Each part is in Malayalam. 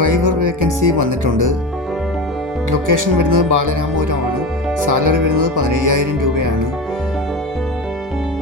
ഡ്രൈവർ വേക്കൻസി വന്നിട്ടുണ്ട്. ലൊക്കേഷൻ വരുന്നത് ബാലരാമപുരമാണ്. സാലറി വരുന്നത് 15,000 രൂപയാണ്.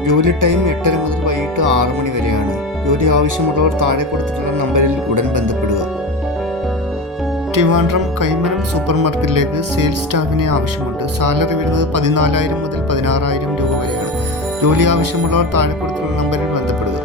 ജോലി ടൈം 8:30 മുതൽ വൈകിട്ട് 6 മണി വരെയാണ്. ജോലി ആവശ്യമുള്ളവർ താഴെ കൊടുത്തിട്ടുള്ള നമ്പറിൽ ഉടൻ ബന്ധപ്പെടുക. ട്രിവാൻഡ്രം കൈമനം സൂപ്പർ മാർക്കറ്റിലേക്ക് സെയിൽസ് സ്റ്റാഫിനെ ആവശ്യമുണ്ട്. സാലറി വരുന്നത് 14,000 മുതൽ 16,000 രൂപ വരെയാണ്. ജോലി ആവശ്യമുള്ളവർ താഴെ കൊടുത്തിട്ടുള്ള നമ്പറിൽ ബന്ധപ്പെടുക.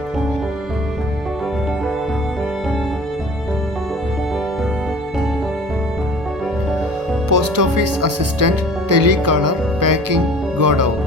Post office assistant, telecaller, packing, godown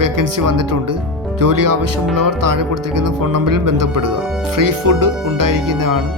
vacancy വന്നിട്ടുണ്ട്. ജോലി ആവശ്യമുള്ളവർ താഴെ കൊടുത്തിരിക്കുന്ന ഫോൺ നമ്പറിൽ ബന്ധപ്പെടുക. ഫ്രീ ഫുഡ് ഉണ്ടായിരിക്കുന്നതാണ്.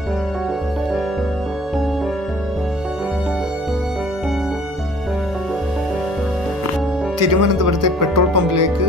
തിരുവനന്തപുരത്തെ പെട്രോൾ പമ്പിലേക്ക്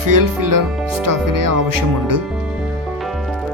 ഫ്യൂൽ ഫില്ലർ സ്റ്റാഫിനെ ആവശ്യമുണ്ട്.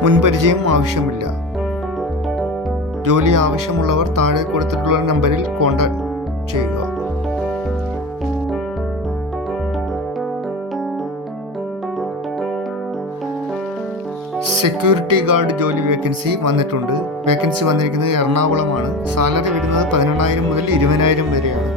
മുൻപരിചയം ആവശ്യമില്ല. ജോലി ആവശ്യമുള്ളവർ താഴെ കൊടുത്തിട്ടുള്ള നമ്പറിൽ കോൺടാക്ട് ചെയ്യുക. സെക്യൂരിറ്റി ഗാർഡ് ജോലി വേക്കൻസി വന്നിട്ടുണ്ട്. വേക്കൻസി വന്നിരിക്കുന്നത് എറണാകുളമാണ്. സാലറി വരുന്നത് 18,000 മുതൽ 20,000 വരെയാണ്.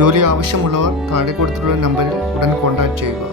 ജോലി ആവശ്യമുള്ളവർ താഴെ കൊടുത്തിട്ടുള്ള നമ്പറിൽ ഉടൻ കോൺടാക്ട് ചെയ്യുക.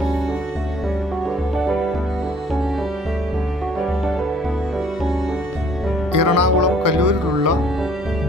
എറണാകുളം കല്ലൂരിലുള്ള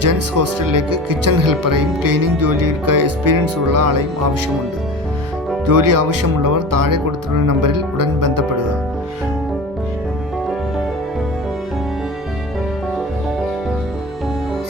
ജെൻസ് ഹോസ്റ്റലിലേക്ക് കിച്ചൺ ഹെൽപ്പറേയും ക്ലീനിങ് ജോലികൾക്ക് എക്സ്പീരിയൻസ് ഉള്ള ആളെയും ആവശ്യമുണ്ട്. ജോലി ആവശ്യമുള്ളവർ താഴെ കൊടുത്തിട്ടുള്ള നമ്പറിൽ ഉടൻ ബന്ധപ്പെടുക.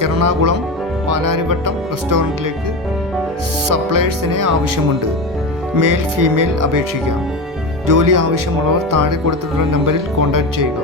എറണാകുളം പാലാരിവട്ടം റെസ്റ്റോറൻറ്റിലേക്ക് സപ്ലയേഴ്സിനെ ആവശ്യമുണ്ട്. മെയിൽ ഫീമെയിൽ അപേക്ഷിക്കാം. ജോലി ആവശ്യമുള്ളവർ താഴെ കൊടുത്തിട്ടുള്ള നമ്പറിൽ കോൺടാക്ട് ചെയ്യുക.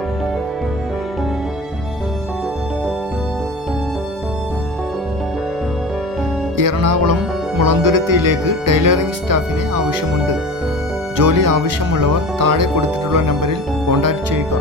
എറണാകുളം മുളന്തുരുത്തിയിലേക്ക് ടൈലറിംഗ് സ്റ്റാഫിനെ ആവശ്യമുണ്ട്. ജോലി ആവശ്യമുള്ളവർ താഴെ കൊടുത്തിട്ടുള്ള നമ്പറിൽ കോൺടാക്ട് ചെയ്യുക.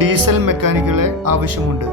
ഡീസൽ മെക്കാനിക്കുകളെ ആവശ്യമുണ്ട്.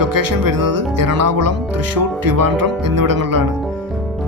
ലൊക്കേഷൻ വരുന്നത് എറണാകുളം, തൃശ്ശൂർ, ട്രിവാൻഡ്രം എന്നിവിടങ്ങളിലാണ്.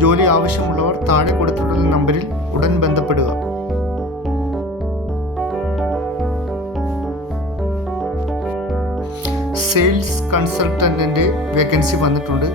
ജോലി ആവശ്യമുള്ളവർ താഴെ കൊടുത്തിട്ടുള്ള നമ്പറിൽ ഉടൻ ബന്ധപ്പെടുക. സെയിൽസ് കൺസൾട്ടന്റിന്റെ വേക്കൻസി വന്നിട്ടുണ്ട്.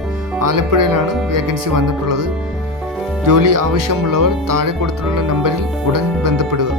ആലപ്പുഴയിലാണ് വേക്കൻസി വന്നിട്ടുള്ളത്. ജോലി ആവശ്യമുള്ളവർ താഴെ കൊടുത്തിട്ടുള്ള നമ്പറിൽ ഉടൻ ബന്ധപ്പെടുക.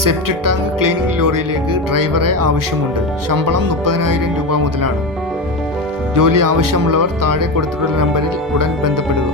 സെപ്റ്റിക് ടാങ്ക് ക്ലീനിംഗ് ലോറിയിലേക്ക് ഡ്രൈവറെ ആവശ്യമുണ്ട്. ശമ്പളം 30,000 രൂപ മുതലാണ്. ജോലി ആവശ്യമുള്ളവർ താഴെ കൊടുത്തിട്ടുള്ള നമ്പറിൽ ഉടൻ ബന്ധപ്പെടുക.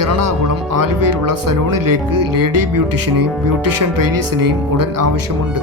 എറണാകുളം ആലുവയിലുള്ള സലൂണിലേക്ക് ലേഡി ബ്യൂട്ടീഷ്യനെയും ബ്യൂട്ടീഷ്യൻ ട്രെയിനീസിനെയും ഉടൻ ആവശ്യമുണ്ട്.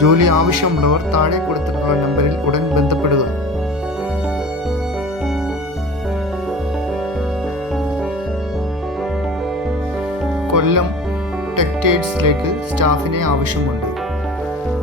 ജോലി ആവശ്യമുള്ളവർ താഴെ കൊടുത്തിട്ടുള്ള നമ്പറിൽ ഉടൻ ബന്ധപ്പെടുക. കൊല്ലം ടെക്സ്റ്റൈൽസിലേക്ക് സ്റ്റാഫിനെ ആവശ്യമുണ്ട്.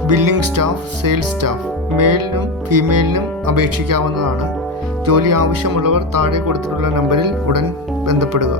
ബില്ലിംഗ് സ്റ്റാഫ്, സെയിൽസ് സ്റ്റാഫ്, മെയിലിനും ഫീമെയിലിനും അപേക്ഷിക്കാവുന്നതാണ്. ജോലി ആവശ്യമുള്ളവർ താഴെ കൊടുത്തിട്ടുള്ള നമ്പറിൽ ഉടൻ ബന്ധപ്പെടുക.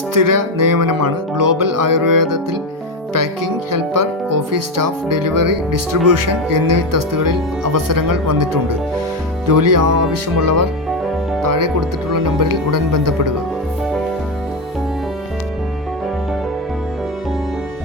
സ്ഥിര നിയമനമാണ്. ഗ്ലോബൽ ആയുർവേദത്തിൽ packing helper, office staff, delivery, distribution എന്നീ തസ്തികകളിൽ അവസരങ്ങൾ വന്നിട്ടുണ്ട്. ജോലി ആവശ്യമുള്ളവർ താഴെ കൊടുത്തിട്ടുള്ള നമ്പറിൽ ഉടൻ ബന്ധപ്പെടുക.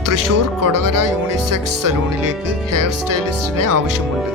തൃശ്ശൂർ കൊടകര യൂണിസെക്സ് സലൂണിലേക്ക് ഹെയർ സ്റ്റൈലിസ്റ്റിനെ ആവശ്യമുണ്ട്.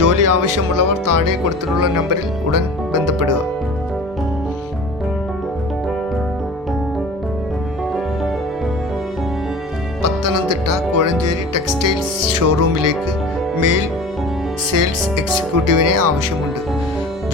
ജോലി ആവശ്യമുള്ളവർ താഴെ കൊടുത്തിട്ടുള്ള നമ്പറിൽ ഉടൻ ബന്ധപ്പെടുക. പത്തനംതിട്ട കോഴഞ്ചേരി ടെക്സ്റ്റൈൽസ് ഷോറൂമിലേക്ക് മെയിൽ സെയിൽസ് എക്സിക്യൂട്ടീവിനെ ആവശ്യമുണ്ട്.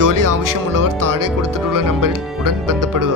ജോലി ആവശ്യമുള്ളവർ താഴെ കൊടുത്തിട്ടുള്ള നമ്പറിൽ ഉടൻ ബന്ധപ്പെടുക.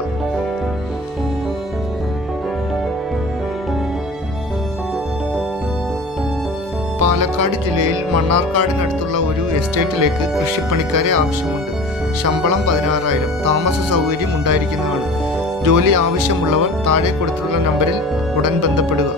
പാലക്കാട് ജില്ലയിൽ മണ്ണാർക്കാടിനടുത്തുള്ള ഒരു എസ്റ്റേറ്റിലേക്ക് കൃഷിപ്പണിക്കാരെ ആവശ്യമുണ്ട്. ശമ്പളം 16,000. താമസ സൗകര്യം ഉണ്ടായിരിക്കുന്നതാണ്. ജോലി ആവശ്യമുള്ളവർ താഴെ കൊടുത്തിട്ടുള്ള നമ്പറിൽ ഉടൻ ബന്ധപ്പെടുക.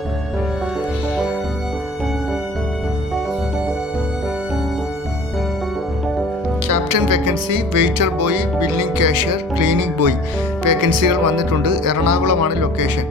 Captain vacancy, waiter boy, billing cashier, cleaning boy വേക്കൻസികൾ വന്നിട്ടുണ്ട്. എറണാകുളമാണ് ലൊക്കേഷൻ.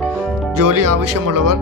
ജോലി ആവശ്യമുള്ളവർ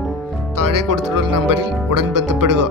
താഴെ കൊടുത്തിട്ടുള്ള നമ്പറിൽ ഉടൻ ബന്ധപ്പെടുക.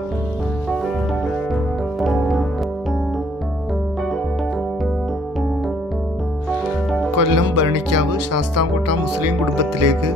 കൊല്ലം ഭരണിക്കാവ് ശാസ്താംകോട്ട മുസ്ലിം കുടുംബത്തിലേക്ക്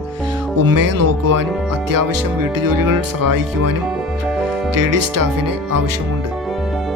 ഉമ്മയെ നോക്കുവാനും അത്യാവശ്യം വീട്ടുജോലികൾ സഹായിക്കുവാനും ലേഡീസ് സ്റ്റാഫിനെ ആവശ്യമുണ്ട്.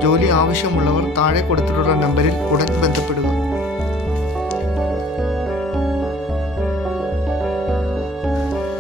ജോലി ആവശ്യമുള്ളവർ താഴെ കൊടുത്തിട്ടുള്ള നമ്പറിൽ ഉടൻ ബന്ധപ്പെടുക.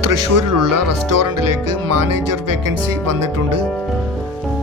തൃശ്ശൂരിലുള്ള റെസ്റ്റോറൻറ്റിലേക്ക് മാനേജർ വേക്കൻസി വന്നിട്ടുണ്ട്.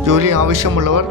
ജോലി ആവശ്യമുള്ളവർ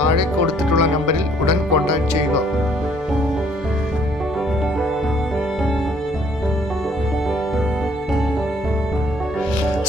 താഴെ കൊടുത്തിട്ടുള്ള നമ്പറിൽ ഉടൻ കോൺടാക്ട് ചെയ്യുക.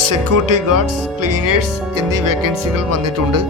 സെക്യൂരിറ്റി ഗാർഡ്സ്, ക്ലീനേഴ്സ് എന്നീ വേക്കൻസികൾ വന്നിട്ടുണ്ട്.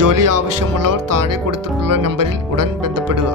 ജോലി ആവശ്യമുള്ളവർ താഴെ കൊടുത്തിട്ടുള്ള നമ്പറിൽ ഉടൻ ബന്ധപ്പെടുക.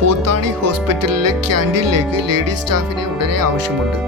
പൂത്താണി ഹോസ്പിറ്റലിലെ ക്യാൻറ്റീനിലേക്ക് ലേഡീസ് സ്റ്റാഫിനെ ഉടനെ ആവശ്യമുണ്ട്.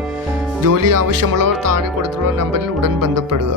ജോലി ആവശ്യമുള്ളവർ താഴെ കൊടുത്തിട്ടുള്ള നമ്പറിൽ ഉടൻ ബന്ധപ്പെടുക.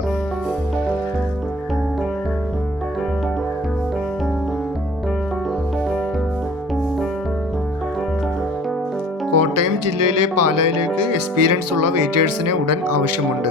കോട്ടയം ജില്ലയിലെ പാലായിലേക്ക് എക്സ്പീരിയൻസ് ഉള്ള വെയിറ്റേഴ്സിനെ ഉടൻ ആവശ്യമുണ്ട്.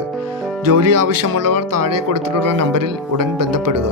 ജോലി ആവശ്യമുള്ളവർ താഴെ കൊടുത്തിട്ടുള്ള നമ്പറിൽ ഉടൻ ബന്ധപ്പെടുക.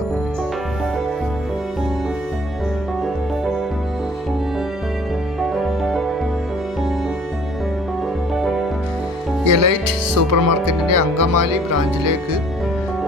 എലൈറ്റ് സൂപ്പർ മാർക്കറ്റിൻ്റെ അങ്കമാലി ബ്രാഞ്ചിലേക്ക്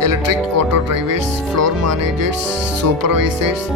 electric auto drivers, floor managers, supervisors,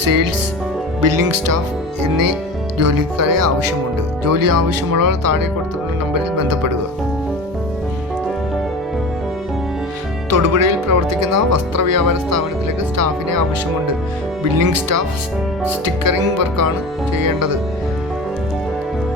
sales, billing staff എന്നീ ജോലിക്കാരെ ആവശ്യമുണ്ട്. ജോലി ആവശ്യമുള്ളവർ താഴെ കൊടുത്തിട്ടുള്ള നമ്പറിൽ ബന്ധപ്പെടുക. തൊടുപുഴയിൽ പ്രവർത്തിക്കുന്ന വസ്ത്രവ്യാപാര സ്ഥാപനത്തിലേക്ക് സ്റ്റാഫിനെ ആവശ്യമുണ്ട്. ബില്ലിംഗ് സ്റ്റാഫ്, സ്റ്റിക്കറിംഗ് വർക്കാണ് ചെയ്യേണ്ടത്.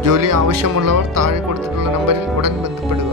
ജോലി ആവശ്യമുള്ളവർ താഴെ കൊടുത്തിട്ടുള്ള നമ്പറിൽ ഉടൻ ബന്ധപ്പെടുക.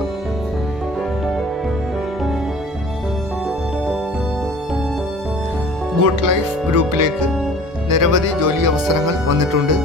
ഗുഡ് ലൈഫ് ഗ്രൂപ്പിലേക്ക് നിരവധി ജോലി അവസരങ്ങൾ വന്നിട്ടുണ്ട്.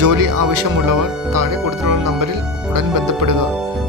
ജോലി ആവശ്യമുള്ളവർ താഴെ കൊടുത്തിട്ടുള്ള നമ്പറിൽ ഉടൻ ബന്ധപ്പെടുക.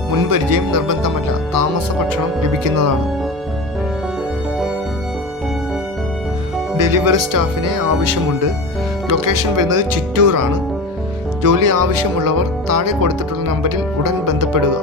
മുൻപരിചയം നിർബന്ധമല്ല, താമസ ഭക്ഷണം ലഭിക്കുന്നതാണ്. ഡെലിവറി സ്റ്റാഫിനെ ആവശ്യമുണ്ട്. ലൊക്കേഷൻ വരുന്നത് ചിറ്റൂറാണ്. ജോലി ആവശ്യമുള്ളവർ താഴെ കൊടുത്തിട്ടുള്ള നമ്പറിൽ ഉടൻ ബന്ധപ്പെടുക.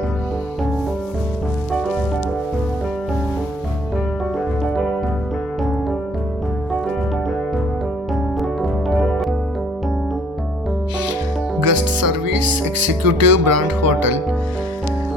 Guest service executive brand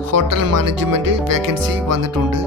hotel management vacancy വന്നിട്ടുണ്ട്.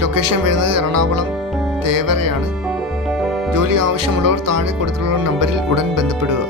ലൊക്കേഷൻ വരുന്നത് എറണാകുളം തേവരയാണ്. ജോലി ആവശ്യമുള്ളവർ താഴെ കൊടുത്തിട്ടുള്ള നമ്പറിൽ ഉടൻ ബന്ധപ്പെടുക.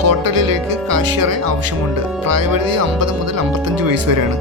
ഹോട്ടലിലേക്ക് കാഷ്യറെ ആവശ്യമുണ്ട്. പ്രായപരിധി 50 മുതൽ 55 വയസ്സ് വരെയാണ്.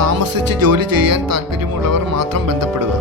താമസിച്ച് ജോലി ചെയ്യാൻ താല്പര്യമുള്ളവർ മാത്രം ബന്ധപ്പെടുക.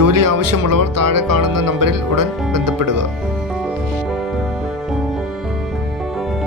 ജോലി ആവശ്യമുള്ളവർ താഴെ കാണുന്ന നമ്പറിൽ ഉടൻ ബന്ധപ്പെടുക.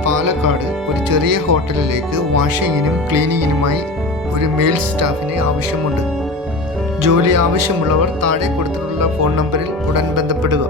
പാലക്കാട് ഒരു ചെറിയ ഹോട്ടലിലേക്ക് വാഷിങ്ങിനും ക്ലീനിങ്ങിനുമായി ഒരു മെയിൽ സ്റ്റാഫിനെ ആവശ്യമുണ്ട്. ജോലി ആവശ്യമുള്ളവർ താഴെ കൊടുത്തിട്ടുള്ള ഫോൺ നമ്പറിൽ ഉടൻ ബന്ധപ്പെടുക.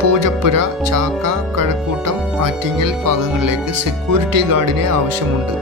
പൂജപ്പുര, ചാക്ക, കഴക്കൂട്ടം, ആറ്റിങ്ങൽ ഭാഗങ്ങളിലേക്ക് സെക്യൂരിറ്റി ഗാർഡിനെ ആവശ്യമുണ്ട്.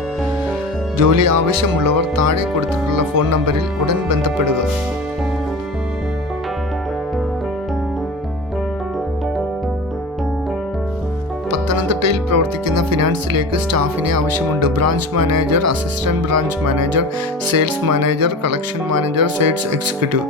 ജോലി ആവശ്യമുള്ളവർ താഴെ കൊടുത്തിട്ടുള്ള ഫോൺ നമ്പറിൽ ഉടൻ ബന്ധപ്പെടുക. പത്തനംതിട്ടയിൽ പ്രവർത്തിക്കുന്ന ഫിനാൻസിലേക്ക് സ്റ്റാഫിനെ ആവശ്യമുണ്ട്. Branch manager, assistant branch manager, sales manager, collection manager, sales executive.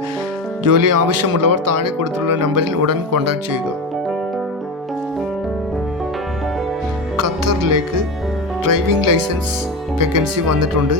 ജോലി ആവശ്യമുള്ളവർ താഴെ കൊടുത്തിട്ടുള്ള നമ്പറിൽ ഉടൻ കോൺടാക്ട് ചെയ്യുക. ഖത്തറിലേക്ക് ഡ്രൈവിംഗ് ലൈസൻസ് വേക്കൻസി വന്നിട്ടുണ്ട്.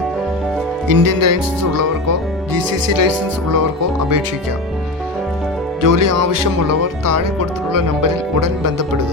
ഇന്ത്യൻ ലൈസൻസ് ഉള്ളവർക്കോ GCC ലൈസൻസ് ഉള്ളവർക്കോ അപേക്ഷിക്കാം. ജോലി ആവശ്യമുള്ളവർ താഴെ കൊടുത്തിട്ടുള്ള നമ്പറിൽ ഉടൻ ബന്ധപ്പെടുക.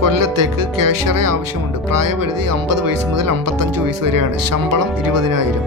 കൊല്ലത്തേക്ക് ക്യാഷ്യറെ ആവശ്യമുണ്ട്. പ്രായപരിധി 50 വയസ്സ് മുതൽ 55 വയസ്സ് വരെയാണ്. ശമ്പളം 20,000.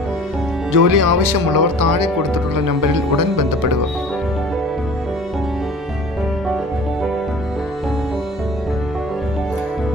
ജോലി ആവശ്യമുള്ളവർ താഴെ കൊടുത്തിട്ടുള്ള നമ്പറിൽ ഉടൻ ബന്ധപ്പെടുക.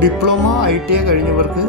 ഡിപ്ലോമ ITI കഴിഞ്ഞവർക്ക്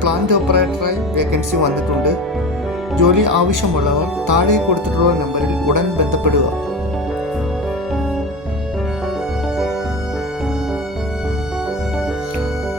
പ്ലാന്റ് ഓപ്പറേറ്ററായി വേക്കൻസി വന്നിട്ടുണ്ട്. ജോലി ആവശ്യമുള്ളവർ താഴെ കൊടുത്തിട്ടുള്ള നമ്പറിൽ ഉടൻ ബന്ധപ്പെടുക.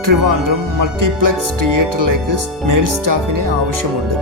ട്രിവാൻഡ്രം മൾട്ടിപ്ലക്സ് തിയേറ്ററിലേക്ക് മെയിൽ സ്റ്റാഫിനെ ആവശ്യമുണ്ട്.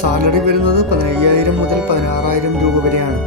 സാലറി വരുന്നത് 15,000 മുതൽ 16,000 രൂപ വരെയാണ്.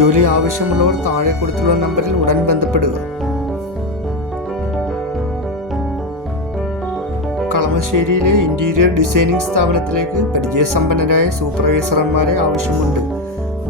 ജോലി ആവശ്യമുള്ളവർ താഴെ കൊടുത്തിട്ടുള്ള നമ്പറിൽ ഉടൻ ബന്ധപ്പെടുക. കളമശ്ശേരിയിലെ ഇന്റീരിയർ ഡിസൈനിങ് സ്ഥാപനത്തിലേക്ക് പരിചയസമ്പന്നരായ സൂപ്പർവൈസർമാരെ ആവശ്യമുണ്ട്.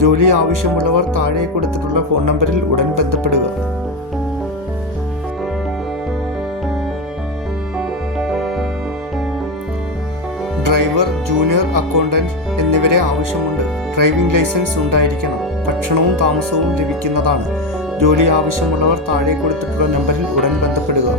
ജോലി ആവശ്യമുള്ളവർ താഴെ കൊടുത്തിട്ടുള്ള ഫോൺ നമ്പറിൽ ഉടൻ ബന്ധപ്പെടുക. ഡ്രൈവർ, ജൂനിയർ അക്കൗണ്ടന്റ് എന്നിവരെ ആവശ്യമുണ്ട്. ഡ്രൈവിംഗ് ലൈസൻസ് ഉണ്ടായിരിക്കണം. ഭക്ഷണവും താമസവും ലഭിക്കുന്നതാണ്. ജോലി ആവശ്യമുള്ളവർ താഴെ കൊടുത്തിട്ടുള്ള നമ്പറിൽ ഉടൻ ബന്ധപ്പെടുക.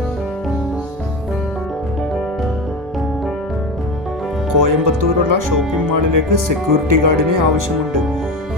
കോയമ്പത്തൂരുള്ള ഷോപ്പിംഗ് മാളിലേക്ക് സെക്യൂരിറ്റി ഗാർഡിനെ ആവശ്യമുണ്ട്.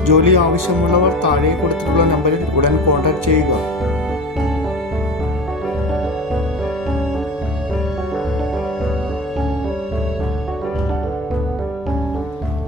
ജോലി ആവശ്യമുള്ളവർ താഴെ കൊടുത്തിട്ടുള്ള നമ്പറിൽ ഉടൻ കോൺടാക്ട് ചെയ്യുക.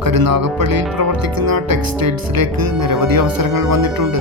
കരുനാഗപ്പള്ളിയിൽ പ്രവർത്തിക്കുന്ന ടെക്സ്റ്റൈൽസിലേക്ക് നിരവധി അവസരങ്ങൾ വന്നിട്ടുണ്ട്.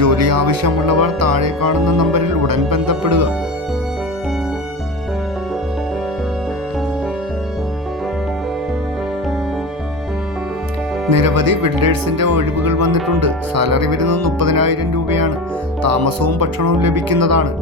ജോലി ആവശ്യമുള്ളവർ താഴെ കാണുന്ന നമ്പറിൽ ഉടൻ ബന്ധപ്പെടുക. നിരവധി ബിൽഡേഴ്സിന്റെ ഒഴിവുകൾ വന്നിട്ടുണ്ട്. സാലറി വരുന്നത് 30,000 രൂപയാണ്. താമസവും ഭക്ഷണവും ലഭിക്കുന്നതാണ്.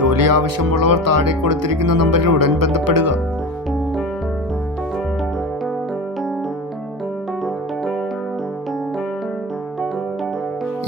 ജോലി ആവശ്യമുള്ളവർ താഴെ കൊടുത്തിരിക്കുന്ന നമ്പറിൽ ഉടൻ ബന്ധപ്പെടുക.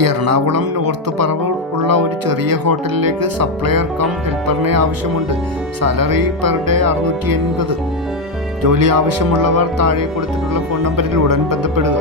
എറണാകുളം നോർത്ത് പറവൂർ ഉള്ള ഒരു ചെറിയ ഹോട്ടലിലേക്ക് സപ്ലയർ കം ഹെൽപ്പറിനെ ആവശ്യമുണ്ട്. Salary per day 680. ജോലി ആവശ്യമുള്ളവർ താഴെ കൊടുത്തിട്ടുള്ള ഫോൺ നമ്പറിൽ ഉടൻ ബന്ധപ്പെടുക.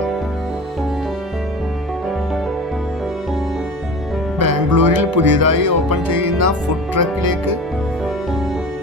ബാംഗ്ലൂരിൽ പുതിയതായി ഓപ്പൺ ചെയ്യുന്ന ഫുഡ് ട്രക്കിലേക്ക്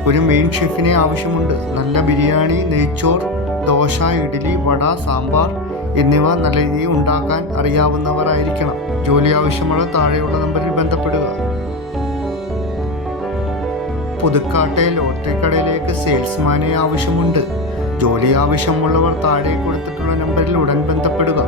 ഒരു മെയിൻ ഷെഫിനെ ആവശ്യമുണ്ട്. നല്ല ബിരിയാണി, നെയ്ച്ചോർ, ദോശ, ഇഡ്ഡലി, വട, സാമ്പാർ എന്നിവ നല്ല രീതിയിൽ ഉണ്ടാക്കാൻ അറിയാവുന്നവരായിരിക്കണം. ജോലി ആവശ്യമുള്ള താഴെയുള്ള നമ്പറിൽ ബന്ധപ്പെടുക. പുതുക്കാട്ടെ ലോട്ടറി കടയിലേക്ക് സെയിൽസ്മാനെ ആവശ്യമുണ്ട്. ജോലി ആവശ്യമുള്ളവർ താഴെ കൊടുത്തിട്ടുള്ള നമ്പറിൽ ഉടൻ ബന്ധപ്പെടുക.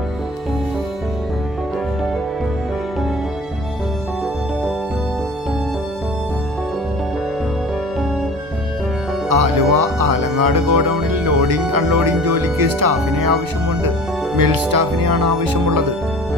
ആലുവ ആലങ്ങാട് ഗോഡൌണിൽ ലോഡിംഗ് അൺലോഡിംഗ് ജോലിക്ക് സ്റ്റാഫിനെ ആവശ്യമുണ്ട്. മെയിൽ സ്റ്റാഫിനെയാണ് ആവശ്യമുള്ളത്.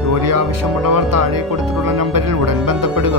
ജോലി ആവശ്യമുള്ളവർ താഴെ കൊടുത്തിട്ടുള്ള നമ്പറിൽ ഉടൻ ബന്ധപ്പെടുക.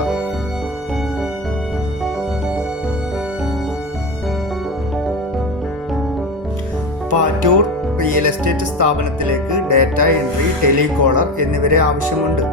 പാറ്റൂർ റിയൽ എസ്റ്റേറ്റ് സ്ഥാപനത്തിലേക്ക് ഡാറ്റ എൻട്രി, ടെലികോളർ എന്നിവരെ ആവശ്യമുണ്ട്.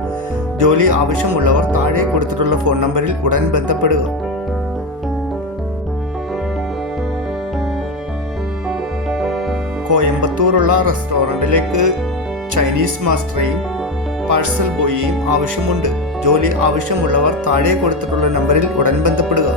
ജോലി ആവശ്യമുള്ളവർ താഴെ കൊടുത്തിട്ടുള്ള ഫോൺ നമ്പറിൽ ഉടൻ ബന്ധപ്പെടുക. കോയമ്പത്തൂരുള്ള റെസ്റ്റോറൻറ്റിലേക്ക് ചൈനീസ് മാസ്റ്ററെയും പാഴ്സൽ ബോയിയെയും ആവശ്യമുണ്ട്. ജോലി ആവശ്യമുള്ളവർ താഴെ കൊടുത്തിട്ടുള്ള നമ്പറിൽ ഉടൻ ബന്ധപ്പെടുക.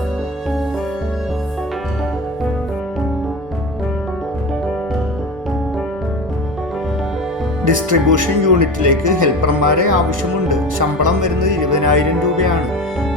ഡിസ്ട്രിബ്യൂഷൻ യൂണിറ്റിലേക്ക് ഹെൽപ്പർമാരെ ആവശ്യമുണ്ട്. ശമ്പളം വരുന്നത് 20,000 രൂപയാണ്.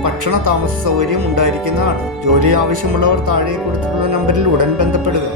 ഭക്ഷണ താമസ സൗകര്യം ഉണ്ടായിരിക്കുന്നതാണ്. ജോലി ആവശ്യമുള്ളവർ താഴെ കൊടുത്തിട്ടുള്ള നമ്പറിൽ ഉടൻ ബന്ധപ്പെടുക.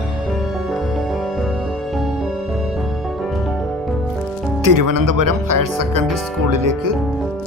തിരുവനന്തപുരം ഹയർ സെക്കൻഡറി സ്കൂളിലേക്ക്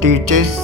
ടീച്ചേഴ്സ്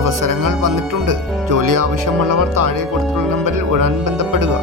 അവസരങ്ങൾ വന്നിട്ടുണ്ട്. ജോലി ആവശ്യമുള്ളവർ താഴെ കൊടുത്തിട്ടുള്ള നമ്പറിൽ ഉടൻ ബന്ധപ്പെടുക.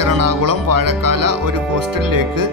എറണാകുളം വാഴക്കാല ഒരു ഹോസ്റ്റലിലേക്ക്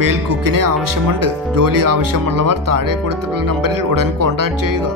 മെയിൽ കുക്കിനെ ആവശ്യമുണ്ട്. ജോലി ആവശ്യമുള്ളവർ താഴെ കൊടുത്തിട്ടുള്ള നമ്പറിൽ ഉടൻ കോൺടാക്ട് ചെയ്യുക.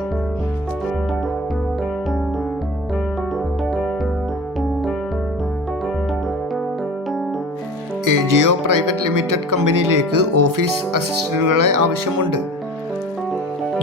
AGO പ്രൈവറ്റ് ലിമിറ്റഡ് കമ്പനിയിലേക്ക് ഓഫീസ് അസിസ്റ്റന്റുകളെ ആവശ്യമുണ്ട്.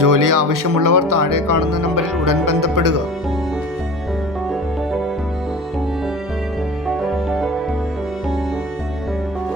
ജോലി ആവശ്യമുള്ളവർ താഴെ കാണുന്ന നമ്പറിൽ ഉടൻ ബന്ധപ്പെടുക.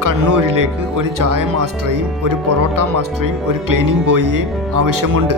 കണ്ണൂരിലേക്ക് ഒരു ചായ മാസ്റ്ററെയും ഒരു പൊറോട്ട മാസ്റ്ററെയും ഒരു ക്ലീനിങ് ബോയിയെയും ആവശ്യമുണ്ട്.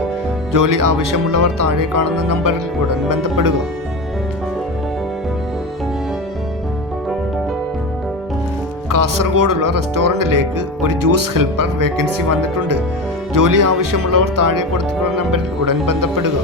ജോലി ആവശ്യമുള്ളവർ താഴെ കാണുന്ന നമ്പറിൽ ഉടൻ ബന്ധപ്പെടുക. കാസർഗോഡുള്ള റെസ്റ്റോറൻറ്റിലേക്ക് ഒരു ജ്യൂസ് ഹെൽപ്പർ വേക്കൻസി വന്നിട്ടുണ്ട്. ജോലി ആവശ്യമുള്ളവർ താഴെ കൊടുത്തിട്ടുള്ള നമ്പറിൽ ഉടൻ ബന്ധപ്പെടുക.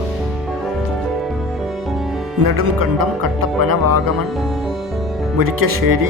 നെടുംകണ്ടം, കട്ടപ്പന, വാഗമൺ മുരിക്കശ്ശേരി,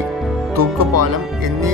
തൂക്കുപാലം എന്നീ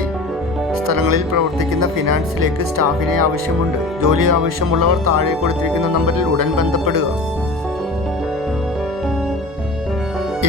സ്ഥലങ്ങളിൽ പ്രവർത്തിക്കുന്ന ഫിനാൻസിലേക്ക് സ്റ്റാഫിനെ ആവശ്യമുണ്ട്. ജോലി ആവശ്യമുള്ളവർ താഴെ കൊടുത്തിരിക്കുന്ന നമ്പറിൽ ഉടൻ ബന്ധപ്പെടുക.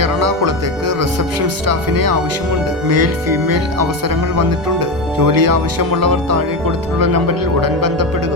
എറണാകുളത്തേക്ക് റിസപ്ഷൻ സ്റ്റാഫിനെ ആവശ്യമുണ്ട്. മെയിൽ ഫീമെയിൽ അവസരങ്ങൾ വന്നിട്ടുണ്ട്. ജോലി ആവശ്യമുള്ളവർ താഴെ കൊടുത്തിട്ടുള്ള നമ്പറിൽ ഉടൻ ബന്ധപ്പെടുക.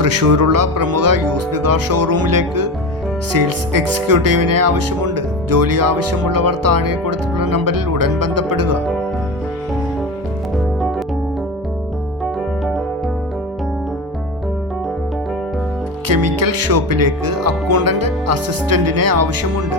തൃശ്ശൂരുള്ള പ്രമുഖ യൂസ്ഡ് കാർ ഷോറൂമിലേക്ക് സെയിൽസ് എക്സിക്യൂട്ടീവിനെ ആവശ്യമുണ്ട്. ജോലി ആവശ്യമുള്ളവർ താഴെ കൊടുത്തിട്ടുള്ള നമ്പറിൽ ഉടൻ ബന്ധപ്പെടുക. കെമിക്കൽ ഷോപ്പിലേക്ക് അക്കൗണ്ടന്റ് അസിസ്റ്റന്റിനെ ആവശ്യമുണ്ട്.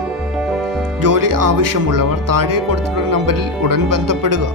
ജോലി ആവശ്യമുള്ളവർ താഴെ കൊടുത്തിട്ടുള്ള നമ്പറിൽ ഉടൻ ബന്ധപ്പെടുക.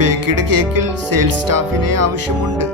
ബേക്കിഡ് കേക്കിൽ സെയിൽസ് സ്റ്റാഫിനെ ആവശ്യമുണ്ട്.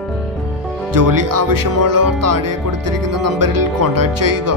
ജോലി ആവശ്യമുള്ളവർ താഴെ കൊടുത്തിരിക്കുന്ന നമ്പറിൽ കോൺടാക്ട് ചെയ്യുക.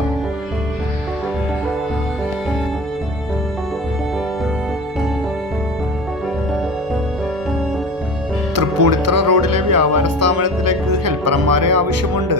തൃപ്പൂണിത്തുറ റോഡിലെ വ്യാപാര സ്ഥാപനത്തിലേക്ക് ഹെൽപ്പർമാരെ ആവശ്യമുണ്ട്.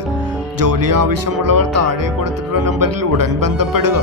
ജോലി ആവശ്യമുള്ളവർ താഴെ കൊടുത്തിട്ടുള്ള നമ്പറിൽ ഉടൻ ബന്ധപ്പെടുക.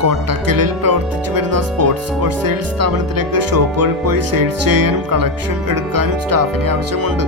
കോട്ടക്കലിൽ പ്രവർത്തിച്ചു വരുന്ന സ്പോർട്സ് ഹോൾസെയിൽ സ്ഥാപനത്തിലേക്ക് ഷോപ്പുകളിൽ പോയി സെയിൽസ് ചെയ്യാനും കളക്ഷൻ എടുക്കാനും സ്റ്റാഫിനെ ആവശ്യമുണ്ട്.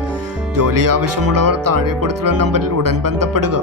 ജോലി ആവശ്യമുള്ളവർ താഴെ കൊടുത്തിട്ടുള്ള നമ്പറിൽ ഉടൻ ബന്ധപ്പെടുക.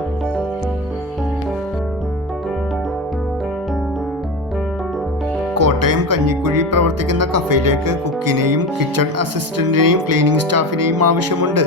കോട്ടയം കഞ്ഞിക്കുഴി പ്രവർത്തിക്കുന്ന കഫേയിലേക്ക് കുക്കിനെയും കിച്ചൺ അസിസ്റ്റന്റിനെയും ക്ലീനിംഗ് സ്റ്റാഫിനെയും ആവശ്യമുണ്ട്.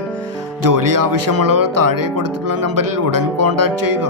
ജോലി ആവശ്യമുള്ളവർ താഴെ കൊടുത്തിട്ടുള്ള നമ്പറിൽ ഉടൻ കോൺടാക്ട് ചെയ്യുക.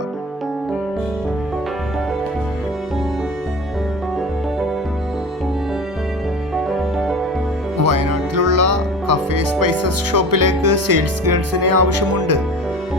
വയനാട്ടിലുള്ള കഫേ സ്പൈസസ് ഷോപ്പിലേക്ക് സെയിൽസ് ഗേൾസിനെ ആവശ്യമുണ്ട്.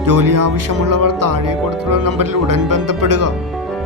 ജോലി ആവശ്യമുള്ളവർ താഴെ കൊടുത്തിട്ടുള്ള നമ്പറിൽ ഉടൻ ബന്ധപ്പെടുക.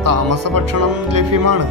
താമസ ഭക്ഷണം ലഭ്യമാണ്.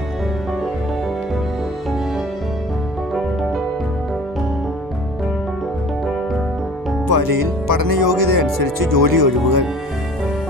വലയിൽ പഠനയോഗ്യത അനുസരിച്ച് ജോലി ഒഴിവുകൾ: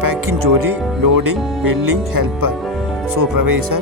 പാക്കിംഗ് ജോലി, loading, billing helper, supervisor,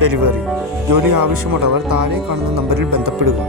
delivery. ജോലി ആവശ്യമുള്ളവർ താഴെ കാണുന്ന നമ്പറിൽ ബന്ധപ്പെടുക.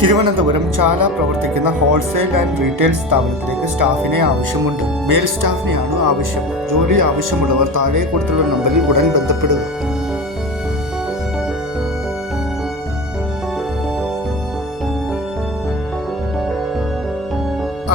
തിരുവനന്തപുരം ചാല പ്രവർത്തിക്കുന്ന ഹോൾസെയിൽ ആൻഡ് റീറ്റെയിൽ സ്ഥാപനത്തിലേക്ക് സ്റ്റാഫിനെ ആവശ്യമുണ്ട്. മെയിൽ സ്റ്റാഫിനെയാണ് ആവശ്യം. ജോലി ആവശ്യമുള്ളവർ താഴെ കൊടുത്തുള്ള നമ്പറിൽ ഉടൻ ബന്ധപ്പെടുക.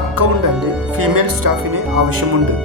അക്കൗണ്ടന്റ് ഫീമെയിൽ സ്റ്റാഫിനെ ആവശ്യമുണ്ട്.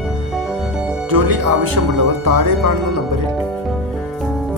ജോലി ആവശ്യമുള്ളവർ താഴെ കാണുന്ന നമ്പറിൽ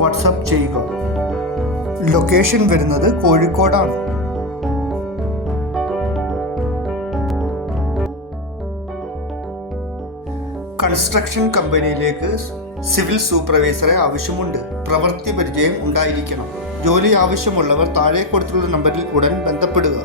വാട്സാപ്പ് ചെയ്യുക. ലൊക്കേഷൻ വരുന്നത് കോഴിക്കോടാണ്. കൺസ്ട്രക്ഷൻ കമ്പനിയിലേക്ക് സിവിൽ സൂപ്പർവൈസറെ ആവശ്യമുണ്ട്. പ്രവൃത്തി പരിചയം ഉണ്ടായിരിക്കണം. ജോലി ആവശ്യമുള്ളവർ താഴെ കൊടുത്തുള്ള നമ്പറിൽ ഉടൻ ബന്ധപ്പെടുക.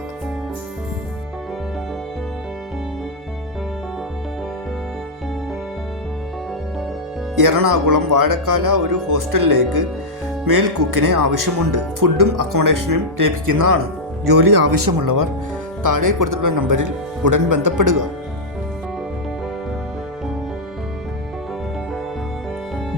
എറണാകുളം വാഴക്കാല ഒരു ഹോസ്റ്റലിലേക്ക് മേൽ കുക്കിനെ ആവശ്യമുണ്ട്. ഫുഡും അക്കോമഡേഷനും ലഭിക്കുന്നതാണ്. ജോലി ആവശ്യമുള്ളവർ താഴെ കൊടുത്തിട്ടുള്ള നമ്പറിൽ ഉടൻ ബന്ധപ്പെടുക.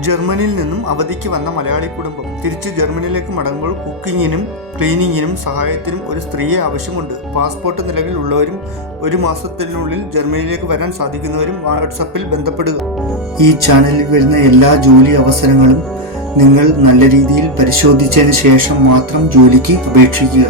ജർമ്മനിയിൽ നിന്നും അവധിക്ക് വന്ന മലയാളി കുടുംബം തിരിച്ച് ജർമ്മനിയിലേക്ക് മടങ്ങുമ്പോൾ കുക്കിങ്ങിനും ക്ലീനിങ്ങിനും സഹായത്തിനും ഒരു സ്ത്രീയെ ആവശ്യമുണ്ട്. പാസ്പോർട്ട് നിലവിലുള്ളവരും 1 മാസത്തിനുള്ളിൽ ജർമ്മനിയിലേക്ക് വരാൻ സാധിക്കുന്നവരും വാട്സപ്പിൽ ബന്ധപ്പെടുക. ഈ ചാനലിൽ വരുന്ന എല്ലാ ജോലി അവസരങ്ങളും നിങ്ങൾ നല്ല രീതിയിൽ പരിശോധിച്ചതിന് ശേഷം മാത്രം ജോലിക്ക് അപേക്ഷിക്കുക.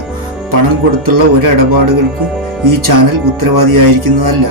പണം കൊടുത്തുള്ള ഒരു ഇടപാടുകൾക്കും ഈ ചാനൽ ഉത്തരവാദിയായിരിക്കുന്നതല്ല.